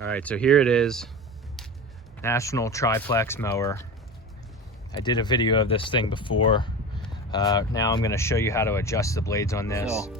All right, so here it is, National Triplex mower. I did a video of this thing before. Now I'm gonna show you how to adjust the blades on this. So,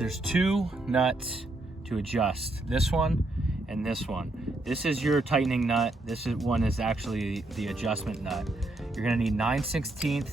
there's two nuts to adjust, this one and this one. This is your tightening nut. This one is actually the adjustment nut. You're gonna need 9/16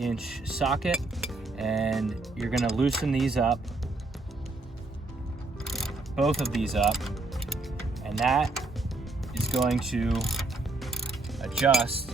inch socket, and you're gonna loosen these up, both of these up, and that is going to adjust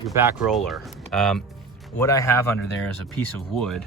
your back roller. What I have under there is a piece of wood.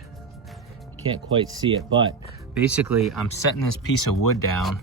You can't quite see it, but basically I'm setting this piece of wood down,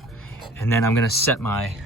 and then I'm gonna set my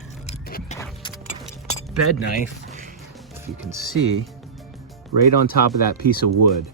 bed knife, if you can see, right on top of that piece of wood.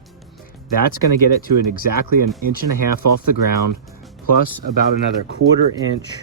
That's gonna get it to exactly 1.5 inches off the ground, plus about another 1/4 inch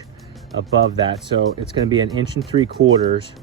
above that. So it's gonna be 1.75 inches,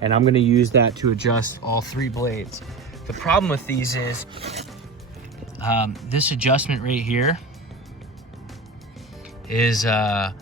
and I'm gonna use that to adjust all 3 blades. The problem with these is this adjustment right here is a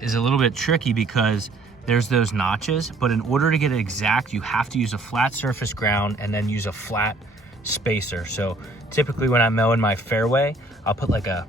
little bit tricky because there's those notches, but in order to get it exact, you have to use a flat surface ground and then use a flat spacer. So typically when I'm mowing my fairway, I'll put like a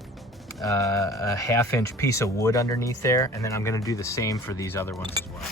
1/2 inch piece of wood underneath there, and then I'm gonna do the same for these other ones as well.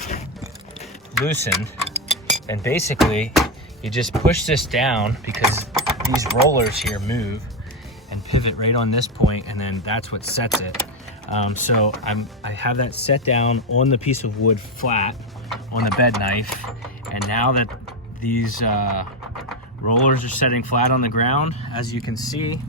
Loosened, and basically you just push this down because these rollers here move and pivot right on this point, and then that's what sets it. So I have that set down on the piece of wood flat on the bed knife, and now that these rollers are setting flat on the ground, as you can see,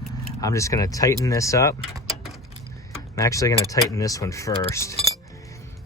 I'm just gonna tighten this up. I'm actually gonna tighten this one first.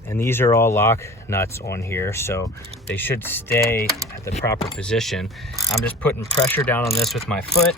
And these are all lock nuts on here, so they should stay at the proper position. I'm just putting pressure down on this with my foot.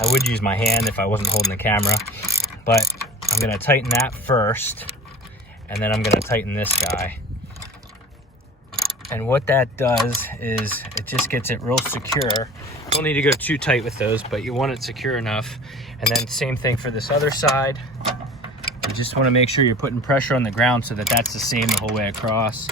I would use my hand if I wasn't holding the camera, but I'm gonna tighten that first, and then I'm gonna tighten this guy. And what that does is it just gets it real secure. Don't need to go too tight with those, but you want it secure enough. And then same thing for this other side. You just want to make sure you're putting pressure on the ground so that that's the same the whole way across.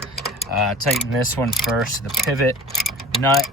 Tighten this one first, the pivot nut.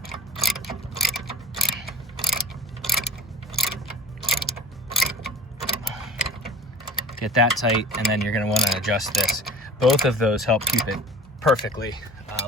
Get that tight, and then you're going to want to adjust this. Both of those help keep it perfectly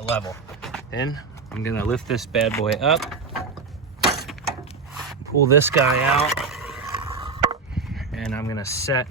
level. Then I'm going to lift this bad boy up, pull this guy out, and I'm going to set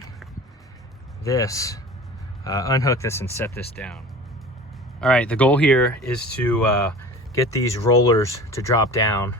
this, unhook this and set this down. All right, the goal here is to get these rollers to drop down.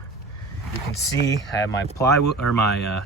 You can see I have my plywood, or my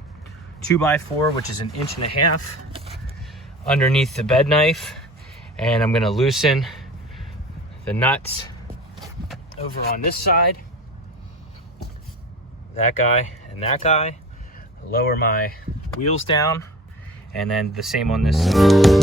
2x4, which is 1.5 inches underneath the bed knife, and I'm gonna loosen the nuts over on this side, that guy and that guy, lower my wheels down, and then the same on this side.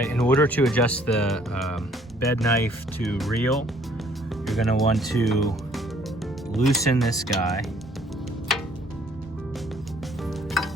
In order to adjust the bed knife to reel, you're going to want to loosen this guy,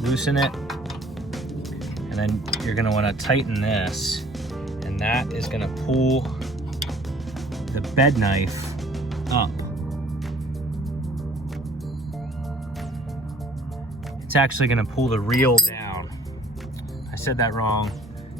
loosen it, and then you're going to want to tighten this, and that is going to pull the bed knife up. It's actually going to pull the reel down. I said that wrong.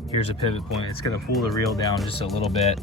Here's a pivot point. It's going to pull the reel down just a little bit,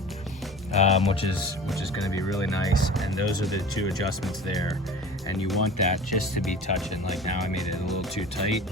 which is going to be really nice. And those are the two adjustments there. And you want that just to be touching. Like now I made it a little too tight.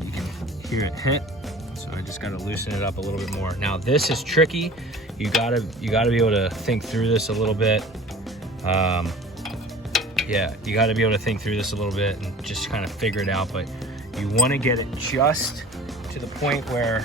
You can hear it hit. So I just gotta loosen it up a little bit more. Now this is tricky. You gotta be able to think through this a little bit. Yeah, you gotta be able to think through this a little bit and just kind of figure it out. But you wanna get it just to the point where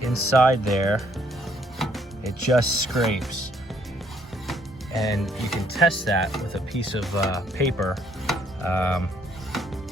inside there, it just scrapes. And you can test that with a piece of paper,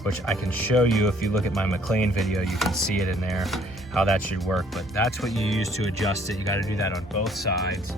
which I can show you. If you look at my McLean video, you can see it in there, how that should work. But that's what you use to adjust it. You gotta do that on both sides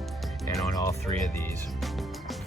and on all three of these.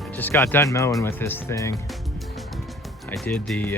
I just got done mowing with this thing. I did the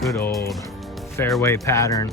good old fairway pattern,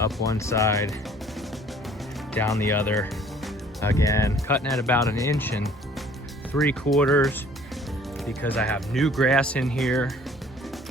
up one side, down the other. Again, cutting at about 1 3/4 inches because I have new grass in here.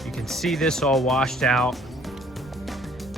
You can see this all washed out.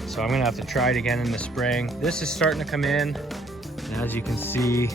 So I'm gonna have to try it again in the spring. This is starting to come in. And as you can see,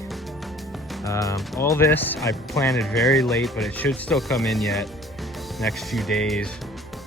all this I planted very late, but it should still come in yet next few days.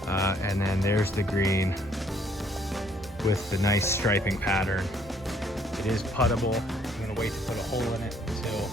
And then there's the green with the nice striping pattern. It is puttable. I'm gonna wait to put a hole in it until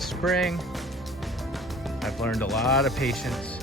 spring. I've learned a lot of patience.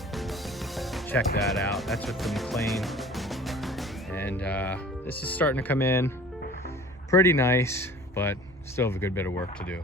Check that out. That's with the McLean. And this is starting to come in pretty nice, but still have a good bit of work to do.